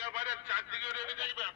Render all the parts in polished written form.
Volunteer বাইরে চারদিকে ready যাইবেন,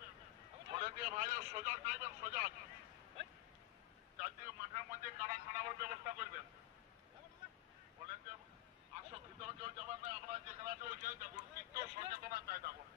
ভলেন্টিয়ার ভাইরা সজাগ থাকবেন, সজাগ চারদিকে মাঠের মধ্যে কারা খানাবার ব্যবস্থা করবেন। ভলেন্টিয়ার আসো, ভিতরে কেউ যাবেন না, আপনারা যেখানে আছে ওইখানে থাকুন, কিন্তু সচেতনা তাই থাকুন।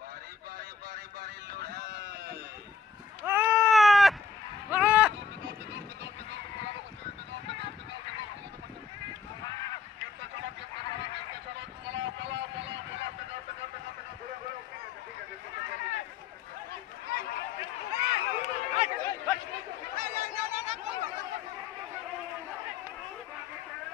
বাড়ি বাড়ি বাড়ি বাড়ি লড়াই।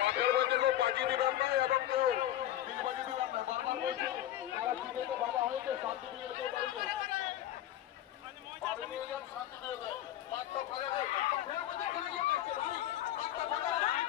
মাঠের মধ্যে কেউ বাজি দিবেন না এবং কেউ বাজি দিবেন না, বারবার বলছি তারা চিনেতে ভাবা হয়েছে, শান্তি নিয়ে কেউ বাড়ি যায়, বাড়ি নিয়ে যান, শান্তি নিয়ে যায়, মাঠটা ফাঁকা নেই, মাঠের মধ্যে খেলে গিয়ে দেখছে ভাই, মাঠটা ফাঁকা নেই।